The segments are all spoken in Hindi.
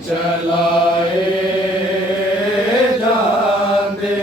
चलाए जाते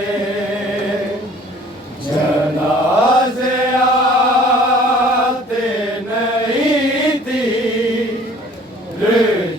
जनाज़े आते नहीं थी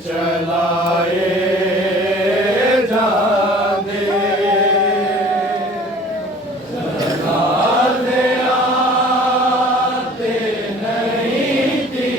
चलाए जाते जनाज़े आते नहीं थी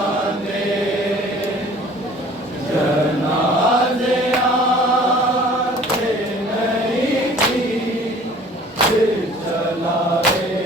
चलाए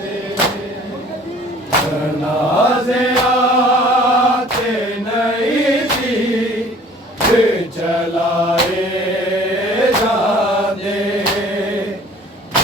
जाते जनाज़े आते नहीं थी चलाए जनाज़े आते नहीं थी चलाए जाते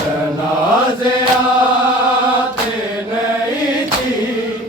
जनाज़े आते नहीं थी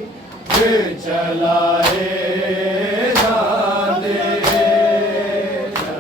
चलाए जाते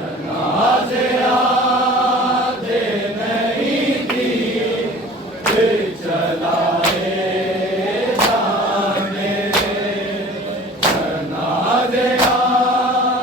जनाज़े आते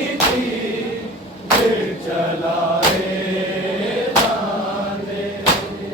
नहीं थी चलाए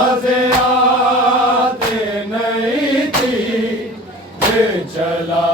जनाज़े आते नहीं थी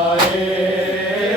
चलाए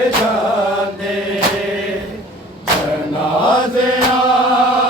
जाते जनाज़े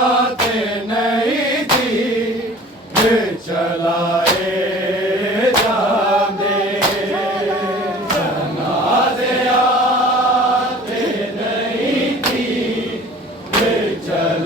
आते नहीं थी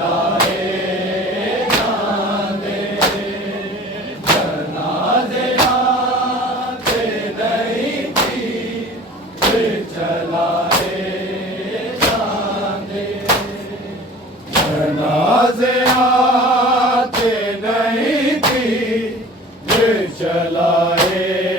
चलाए जाते जनाज़े आते नहीं थी चलाए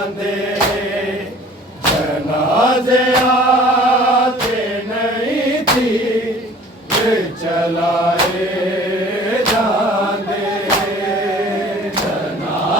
जाते जनाज़े आते नहीं थी चलाए जाते जनाज़े आते नहीं थी चलाए जाते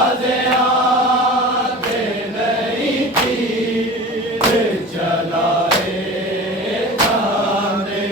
जनाज़े आते नहीं थी चलाए जाते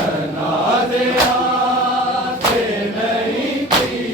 जनाज़े आते नहीं थी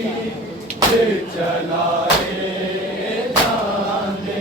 चलाए जाते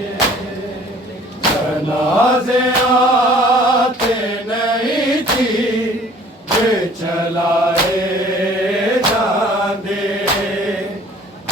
जनाज़े आते नहीं थी चलाए जाते जनाज़े आते नहीं थी चलाए जाते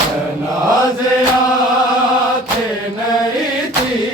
जनाज़े आते नहीं थी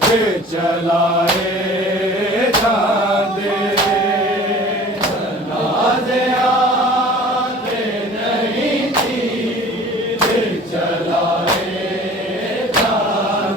चलाए जाते जनाज़े आते नहीं थी चलाए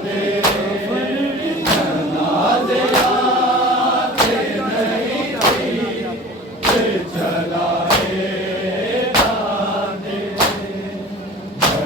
जाते जनाज़े आते नहीं थी चलाए जाते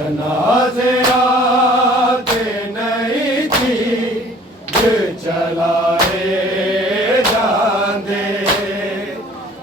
जनाज़े आते नहीं थी चलाए जाते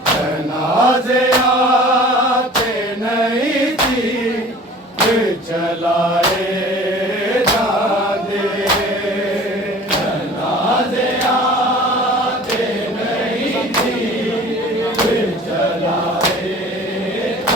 जनाज़े आते नहीं थी चलाए जाते जनाज़े आते नहीं थी चलाए जाते जनाज़े आते नहीं थी चलाए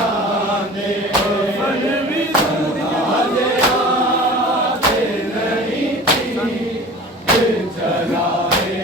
जाते जनाज़े आते नहीं थी चलाए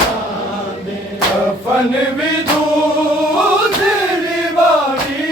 जाते कफन भी दूसरी बारी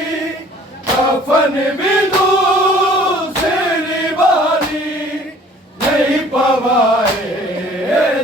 कफन भी दूसरी बारी नहीं पवाए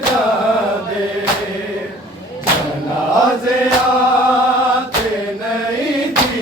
जाते जनाज़े आते नहीं थी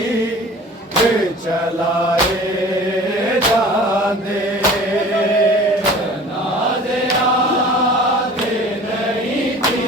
चलाए जाते जनाज़े आते नहीं थी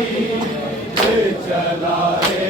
चलाए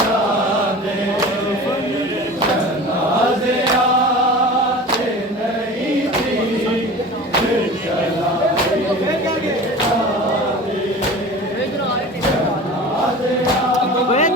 जाते जनाज़े आते नहीं थी चलाए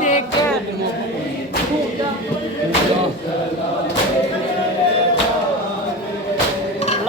देख के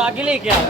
आगे लेके आओ।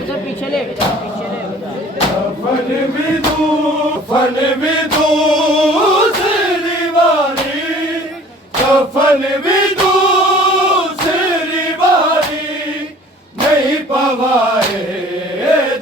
उधर पीछे लेके जाओ, पीछे लेके जाओ। कफन भी दूसरी बारी, कफन भी दूसरी बारी नहीं पवाए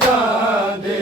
जाने,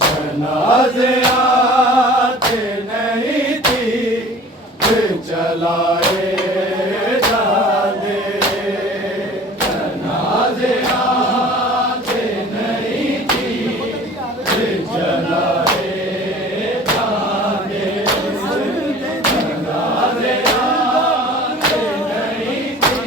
जनाजे आते नहीं थी फिर चलाए जाने, जनाजे आते नहीं थी फिर चलाए जाने, जनाजे आते नहीं थी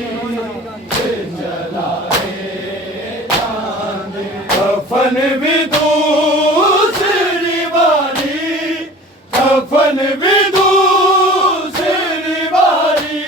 फिर चलाए जाने, कफन भी दूसरी बारी, कफन भी दूसरी बारी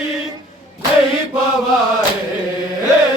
नहीं पवाए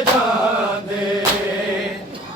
जाने,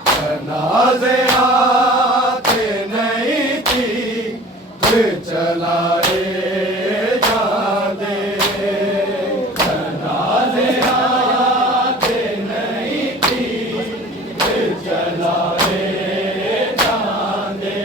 जनाजे आते नहीं थी फिर चलाए जाने, जनाजे आते नहीं थी फिर चलाए जाने,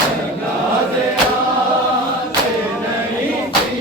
जनाजे आते नहीं थी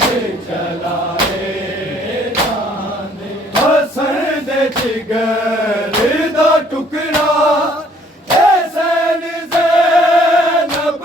फिर चलाए जाने, हसन दे जिगर दा टुकड़ा ऐसन ज़ैनब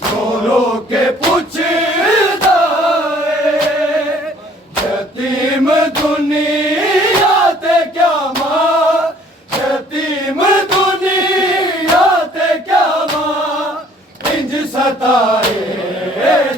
तो रो के पुछदा है, यतीम दुनिया ते क्या मां, यतीम दुनिया ते क्या मां इंज सताए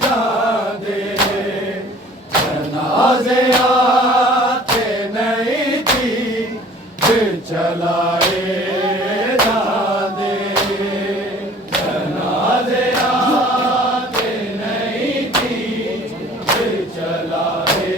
जाने, जनाजे आते नहीं थी फिर चलाए जाने, जनाजे आते नहीं थी फिर चलाए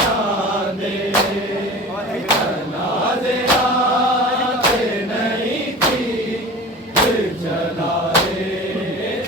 जाने, जनाजे आते नहीं थी फिर चलाए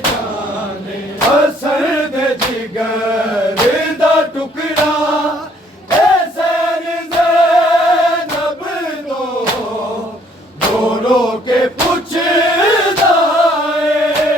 जाने, हसन दे जिगर दा टुकड़ा ऐसन ज़ैनब तो रो के पुछदा है,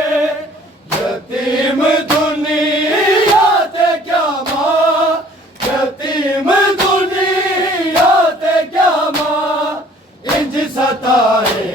यतीम दुनिया ते क्या मां, यतीम दुनिया ते क्या मां इंज सताए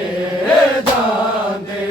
जाने,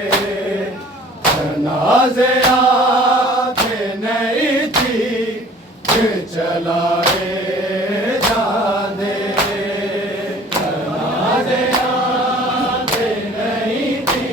जनाजे आते नहीं थी फिर चलाए जाने, जनाजे आते नहीं थी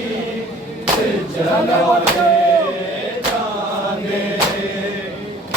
फिर चलाए जाने,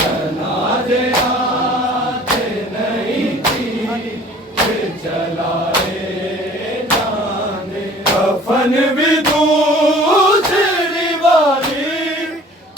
जनाजे आते नहीं थी फिर चलाए जाने, कफन भी दूसरी बारी,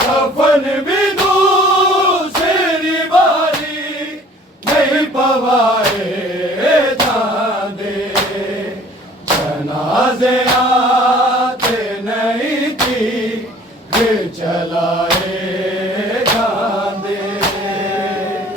कफन भी दूसरी बारी नहीं पवाए जाने, जनाजे आते नहीं थी फिर चलाए जाने,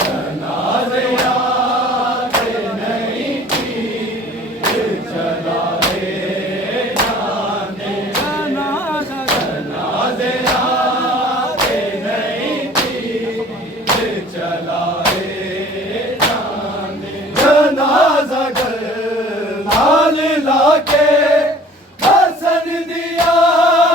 जनाजे आते नहीं थी फिर चलाए जाने,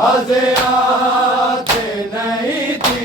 जनाजे आते नहीं थी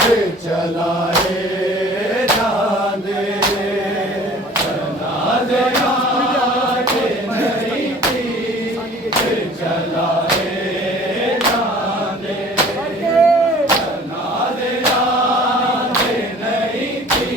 फिर चलाए जाने जनाजे आते नहीं थी फिर चलाए जाने जनाजे आते नहीं थी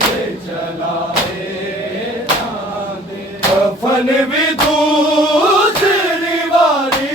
फिर चलाए जाने कफन भी दूसरी वाली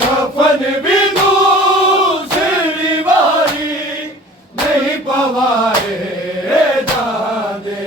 कफन भी दूसरी वाली नहीं पवाए जाने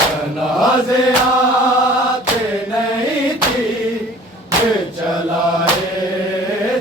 जनाजे आते नहीं थी फिर चलाए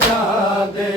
जाने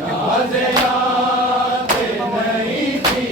जनाजे आते नहीं थी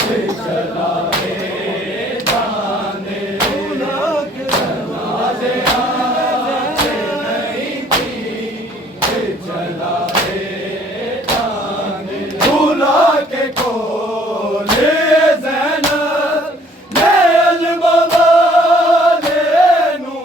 फिर चलाए जाने जनाजे आते नहीं थी फिर चलाए जाने भूला के कोले ज़ैनब ने अलमवाले नू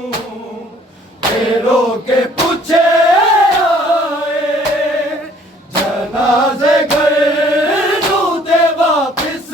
फेरो के पूछे आए जनाजे घर नू ते वापिस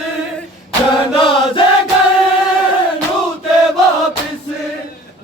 जनाजे घर नू ते वापिस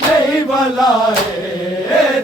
नहीं बुलाए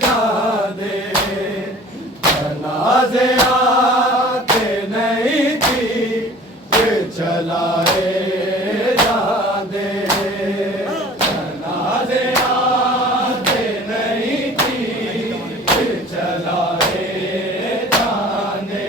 जाने जनाजे आते नहीं थी फिर चलाए जाने जनाजे आते नहीं थी फिर चलाए जाने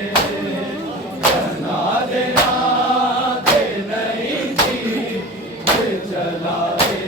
जनाजे आते नहीं थी फिर चलाए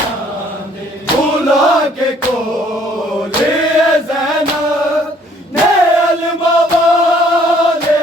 जाने भूला के कोले ज़ैनब ने अलमवाले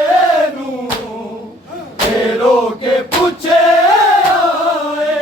नू फेरो के पूछे आए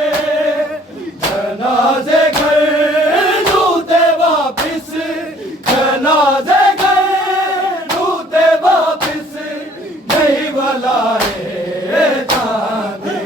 जनाजे घर नू ते वापिस जनाजे घर नू ते वापिस नहीं बुलाए जाने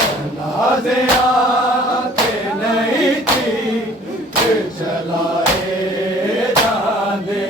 जनाजे आते नहीं थी फिर चलाए जाने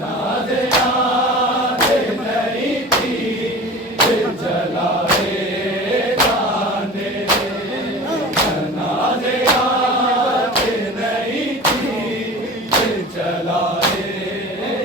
जनाजे आते नहीं थी फिर चलाए जाने जनाजे आते नहीं थी फिर चलाए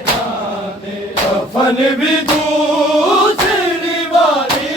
जाने कफन भी दूसरी वाली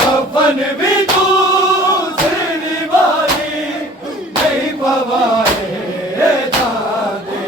कफन भी दूसरी वाली नहीं पवाए जाने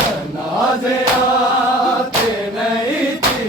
जनाजे आते नहीं थी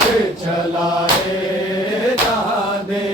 फिर चलाए जाने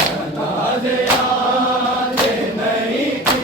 जनाजे आते नहीं थी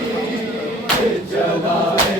फिर चलाए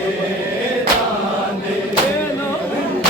जाने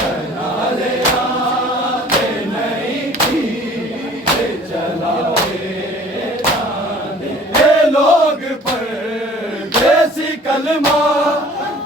जनाजे आते नहीं थी फिर चलाए जाने ये लोग परदेसी कलमा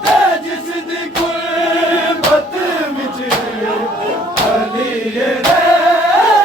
ते जिस दी गुरबत विच अली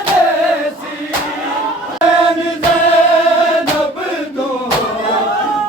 देसी ज़ैनब तो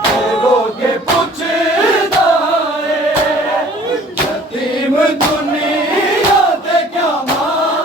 फेरो के पुछदा है यतीम दुनिया ते क्या मां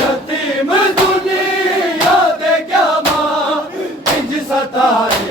यतीम दुनिया ते क्या मां इंज सताए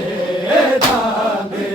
जाने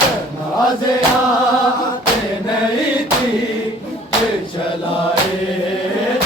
जनाजे आते नहीं थी फिर चलाए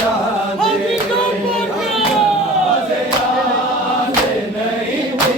जाने जनाजे आते नहीं थी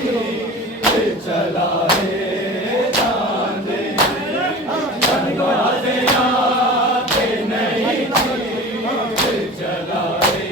फिर चलाए जाने जनाजे आते नहीं थी फिर चलाए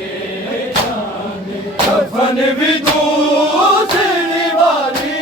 जाने कफन भी दूसरी वाली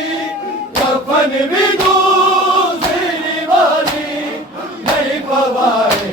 कफन भी दूसरी वाली नहीं पवाए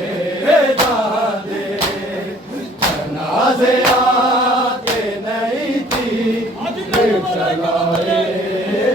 जाने जनाजे आते नहीं थी फिर चलाए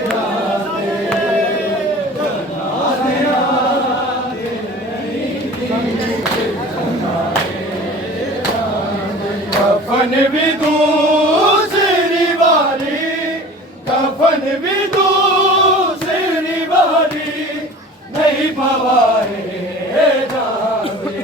जाने जनाजे आते नहीं थी फिर चलाए जाने कफन भी दूसरी वाली कफन भी दूसरी गवाए जावे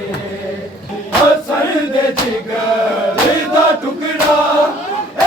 हसन दे जिगर दा टुकड़ा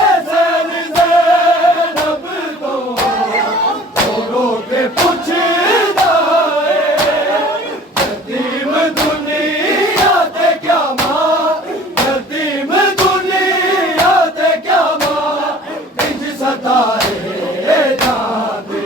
ऐसे ज़ैनब तो रो के पुछदा है यतीम दुनिया ते क्या मां यतीम दुनिया ते क्या मां इंज सताए जाते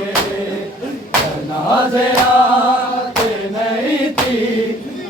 जनाज़े आते नहीं थी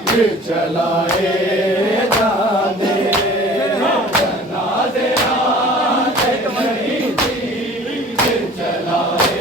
फिर चलाए जाते जनाज़े आते नहीं थी फिर चलाए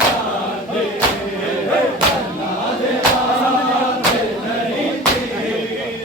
जाते जनाज़े आते नहीं थी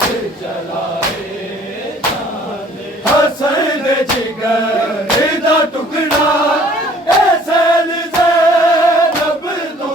फिर चलाए जाते हसन दे जिगर दा टुकड़ा ऐसे ज़ैनब तो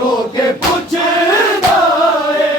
रो के पुछदा है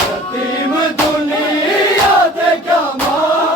यतीम दुनिया ते क्या मां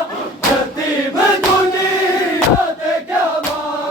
यतीम दुनिया ते क्या मां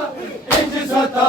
इंज सता